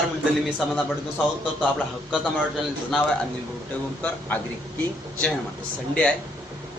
नमस्कार मंडळी, मी समाधान पाटील स्वागत करतो आपला हक्काचा मराठी चॅनलचं नाव आहे अनिल गोटेवकर आगरी किंग चॅनल मध्ये. संडे आहे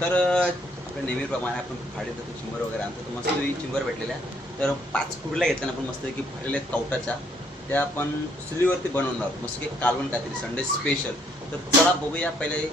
तर आपल्या नेहमीप्रमाणे आपण फाडे देतो, चिंबर वगैरे आणतो. तर मस्त चिंबर भेटलेल्या आहे. तर 5 कुर्ल्या घेतल्या आपण मस्त की भरलेल्या आहेत कवटाच्या, त्या आपण चुलीवरती बनवणार आहोत. मस्त की कालवण काहीतरी संडे स्पेशल. तर चला बघूया, पहिले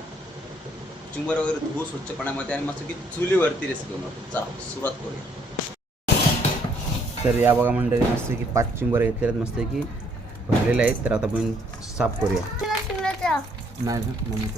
चिंबर वगैरे धुवू स्वच्छ पाण्यामध्ये आणि मस्त की चुलीवरती रेसिपी बनवतो. चला सुरुवात करूया. तर या बघा मंडळी, मस्त की 5 चिंबर घेतलेले आहेत, मस्त की भरलेले आहेत. तर आता आपण साफ करूया. नाही मम्मी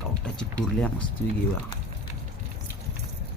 कवटाची कुर्ल्या मस्त घेऊया.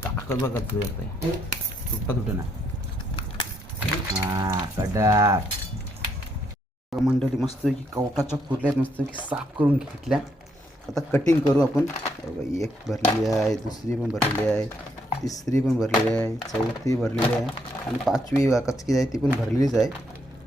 ताकद बघा तुझ्या तुटत ना. हा कडक मंडळी, मस्त की कवटाच्या कुर्ल्या मस्त की साफ करून घेतल्या. आता कटिंग करू आपण. एक भरलेली आहे, दुसरी पण भरलेली आहे, तिसरी पण भरलेली आहे, चौथी भरलेली आहे आणि 5वी कचकी आहे ती पण भरलेलीच आहे.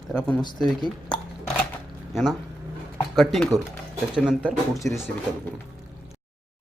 तर आपण मस्तपैकी आहे ना कटिंग करू, त्याच्यानंतर पुढची रेसिपी चालू करू.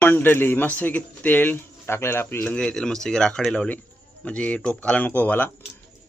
मंडळी मस्तपैकी तेल टाकलेलं, आपली लंगे तेल मस्तपैकी राखाडी लावली म्हणजे टोप काला नको व्हायला.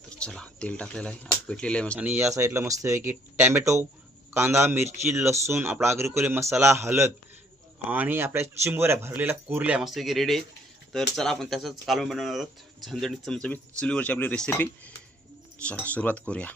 तर चला तेल टाकलेलं आहे, पेटलेलं आहे मस्त. आणि या साईडला मस्तपैकी टॅमॅटो, कांदा, मिरची, लसूण, आपला आगरी कोळी मसाला, हळद आणि आपल्या चिंबोऱ्या भरलेल्या कुर्ल्या मस्त की रेडी आहेत. तर चला आपण त्याचाच कालवण बनवणार आहोत, झणझणीत चमचमीत चुलीवरची आपली रेसिपी. चला सुरुवात करूया.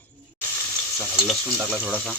चला लसूण टाकला थोडासा,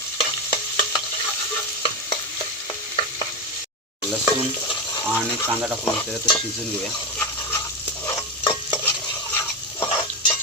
लसूण आणि कांदा टाकून तो शिजून घेऊया.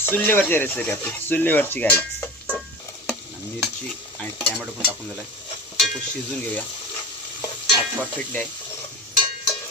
चुलीवरची रेसिपी आपली, चुलीवरची गाईच. मिरची आणि टॅमॅटो पण टाकून दिला आहे, तो शिजून घेऊया. आज परफेक्टली आहे,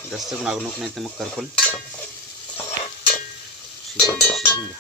जास्त पण आग नको, नाही तर मग करपल. शिजून घ्या.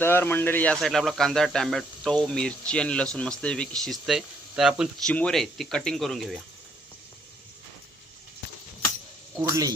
तर मंडळी या साईडला आपला कांदा, टॅमॅटो, मिरची आणि लसूण मस्तपैकी शिजतंय. तर आपण चिंबोरे ती कटिंग करून घेऊया. कुर्ली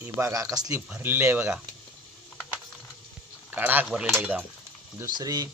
ही बघा कसली भरलेली आहे बघा, कडाक भरलेली एकदम. दुसरी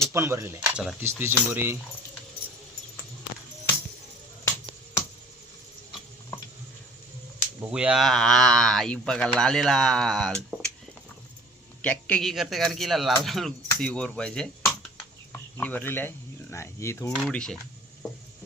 ती पण भरलेली आहे. चला तिसरी चिंबोरी. बघूया. हा ही बघा लाले लाल कॅक्के की करते, कारण की लाल लाल ती गोर पाहिजे. ही भरलेली आहे, नाही ही थोडीशी आहे,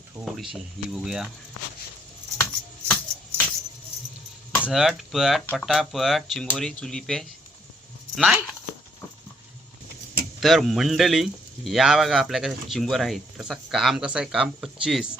थोडीशी ही. बघूया झटपट पटापट चिंबोरी चुली पे नाही. तर मंडळी या बघा आपल्याकडे चिंबर आहेत, तसा काम कसं आहे, काम 25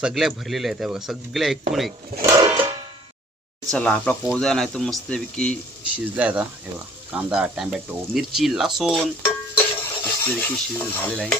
सगळ्या भरलेल्या आहेत बघा, सगळ्या एकूण एक. चला आपला पोजा नाही तो मस्तपैकी शिजलाय आता. हे बघा कांदा, टॅमॅटो, मिरची, लसूण मस्तपैकी शिजून झालेला आहे.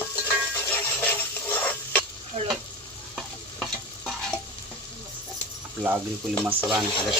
आपला आगरी कोळी मसाला आणि हळद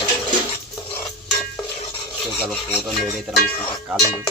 कोदन रेडी. तर मस्त कालून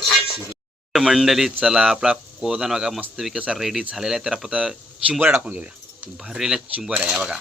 मंडळी चला आपला कोदन बघा मस्तपैकी असा रेडी झालेला आहे. तर आपण आता चिंबोऱ्या टाकून घेऊया, भरलेल्या चिंबोऱ्या या बघा.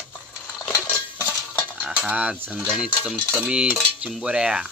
हा झणझणीत चमचमीत चिंबोऱ्या.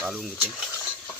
कालून घेते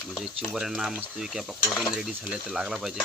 म्हणजे चिंबोऱ्यांना मस्तपैकी आपला कोदन रेडी झाले तर लागला पाहिजे.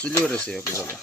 चुलीवर रेसिपी आपली बघा,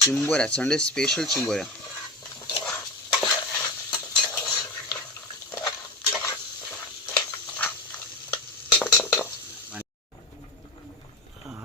चिंबोऱ्या संडे स्पेशल चिंबोऱ्या.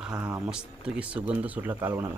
हा मस्त की सुगंध सुटला कालवणाला.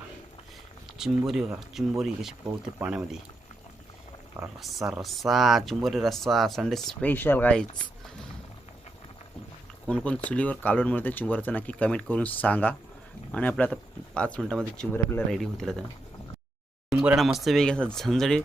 चिंबोरी बघा, चिंबोरी कशी पोहते पाण्यामध्ये. रस्सा रस्सा चिंबोरी रस्सा संडे स्पेशल गाईच. कोण कोण चुलीवर कालवण मिळते चिंबोऱ्याचं नक्की कमेंट करून सांगा. आणि आपल्या आता 5 मिनिटामध्ये चिंबोरी आपल्याला रेडी होतील. आता चिंबोऱ्यांना मस्तपैकी असं झणझणी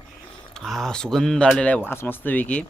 हा सुगंध आलेला आहे, वास मस्तपैकी.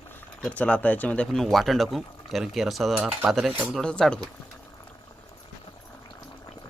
तर चला आता याच्यामध्ये आपण वाटण टाकू, कारण की रस्सा पातळ आहे त्यामुळे थोडासा जाड करू.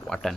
वाटण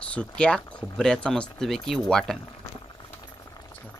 सुक्या खोबऱ्याचा मस्तपैकी वाटण.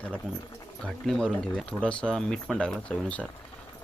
त्याला पण घाटणी मारून घेऊया. थोडंसं मीठ पण टाकलं चवीनुसार,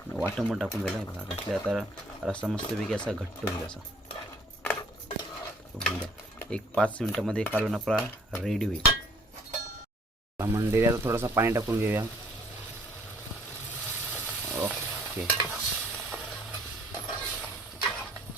वाटण पण टाकून दिलं बघा. घातल्या आता रस्सा मस्तपैकी असा घट्ट होईल. असा एक 5 मिनिटामध्ये कालवण आपला रेडी होईल. मंडळी आता थोडंसं पाणी टाकून घेऊया. ओके.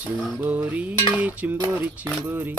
चिंबोरी चिंबोरी चिंबोरी.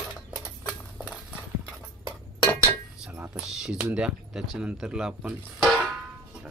चला आता शिजून द्या. त्याच्यानंतरला आपण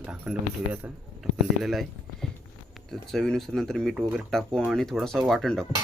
ढाकण देऊन ठेवूया. आता ढाकण दिलेलं आहे. तर चवीनुसार नंतर मीठ वगैरे टाकू आणि थोडासा वाटण टाकू.